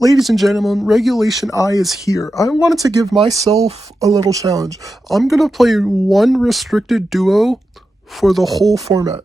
Ladies and gentlemen, Regulation I is here. I wanted to give myself a little challenge. I'm gonna play one restricted duo for the whole format.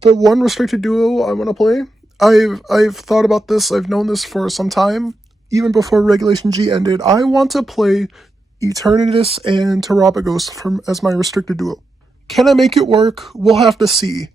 The one restricted duo I want to play, I've thought about this. I've known this for some time, even before Regulation G ended. I want to play Eternatus and Terapagos as my restricted duo. Can I make it work? We'll have to see.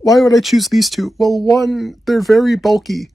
Why would I choose these two? Well, one, they're very bulky.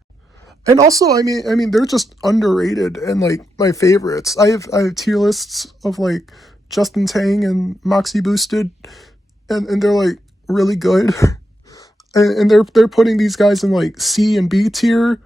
And also, I mean, they're just underrated and like my favorites. I have tier lists of like Justin Tang and Moxie Boosted, and they're like really good. And they're putting these guys in like C and B tier.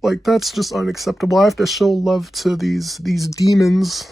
Like that's just unacceptable. I have to show love to these demons,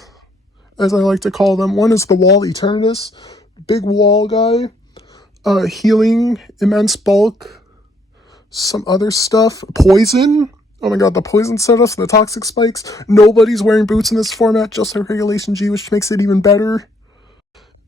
as I like to call them. One is the Wall Eternatus, big wall guy, healing, immense bulk, some other stuff, poison. Oh my god, the poison setups, the toxic spikes. Nobody's wearing boots in this format, just like Regulation G, which makes it even better.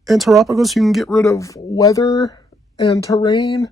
And Terapagos, you can get rid of weather and terrain,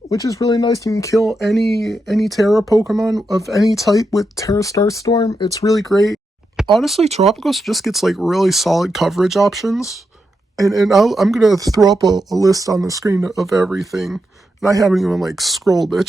which is really nice. You can kill any Terra Pokemon of any type with Terra Starstorm. It's really great. Honestly, Terapagos just gets like really solid coverage options. And I'm gonna throw up a list on the screen of everything. And I haven't even like scrolled. There's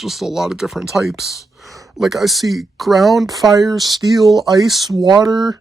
just a lot of different types. Like I see ground, fire, steel, ice, water.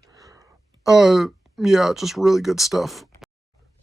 Yeah, just really good stuff.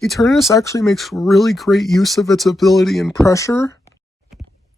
Eternatus actually makes really great use of its ability in pressure.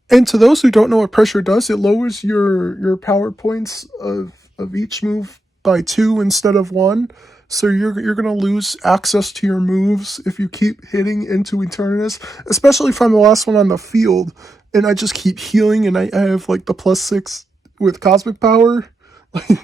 And to those who don't know what pressure does, it lowers your power points of each move by 2 instead of 1. So you're gonna lose access to your moves if you keep hitting into Eternatus, especially if I'm the last one on the field and I just keep healing and I have like the +6 with cosmic power. Like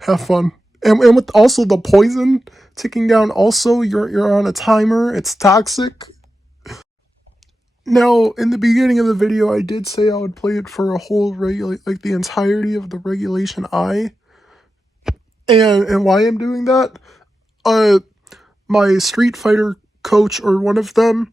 have fun. And with also the poison ticking down, also you're on a timer, it's toxic. Now, in the beginning of the video, I did say I would play it for a whole like the entirety of the Regulation I. And why I'm doing that? Uh, my Street Fighter coach or one of them,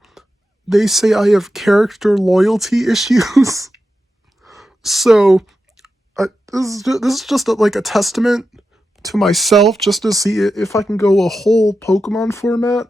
they say I have character loyalty issues. So, this is just like a testament to myself, just to see if I can go a whole Pokemon format,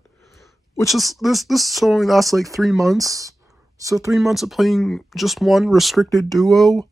which is this only lasts like 3 months. So 3 months of playing just one restricted duo,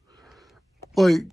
like,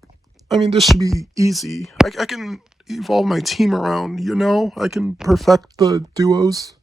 I mean, this should be easy. I can evolve my team around, you know? I can perfect the duos.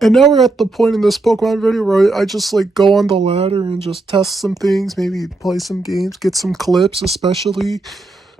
And now we're at the point in this Pokemon video where I just like go on the ladder and just test some things, maybe play some games, get some clips especially.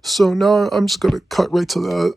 So now I'm just gonna cut right to that.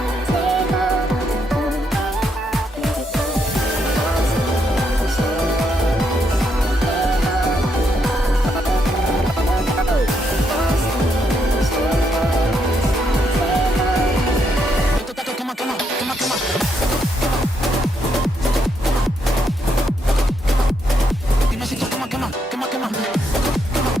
Dime si tú quema, quema, quema, quema.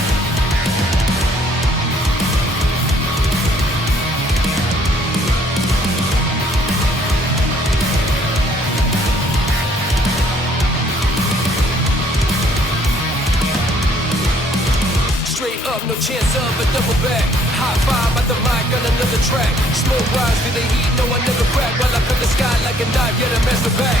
track. Smoke rise with the heat, no I never crack. While I cut the sky like a knife, yeah, the master back.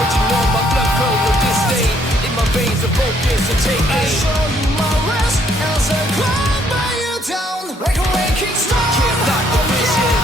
But you know my blood flow with disdain. In my veins, the focus and take aim. I show you my wrist as I climb by you down like a waking star. Can't block the vision,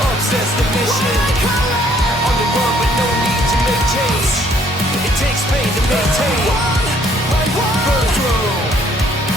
obsessed the mission. On the run but no need to make change. It takes pain to maintain. Burn through.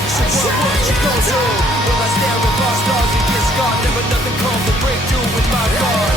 So what you gon' do? Will I stare at our stars and get scarred? Never nothing comes to break through with my guard.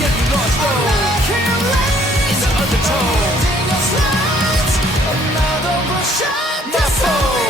Yeah, you lost though. In the undertone. My phone.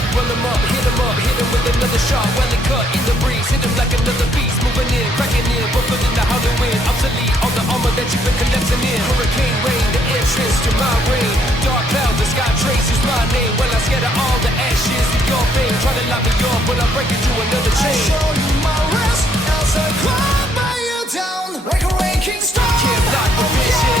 Hit him with another shot, well and cut in the breeze. Hit him like another beast, moving in, cracking in, buffeting the howling wind. Obsolete all the armor that you've been collecting in. Hurricane rain, the entrance to my reign. Dark clouds, the sky traces my name. Well, I scatter all the ashes of your fame. Try to lock me up, but I'm breaking through another I chain. show you my wrist as I climb by you down like a waking star. Can't block the vision,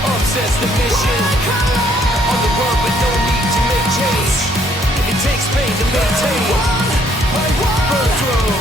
obsessed the mission. On the run, but no need to make change. It takes pain to maintain. Burn through.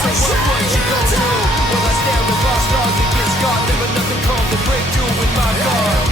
So what you gon' do? Will I stare at our stars and get scarred? Never nothing comes to break through with my guard.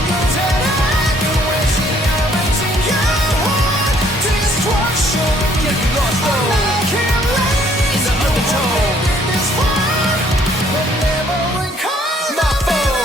Yeah, you lost though. In the undertone. My phone.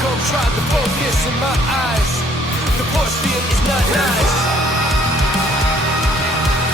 Come try the focus in my eyes. The force field is not nice.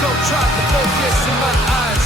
Come try the focus in my eyes.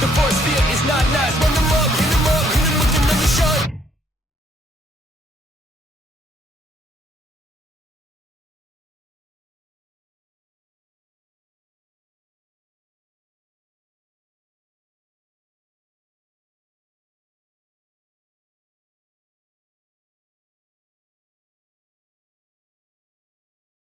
The force field is not nice.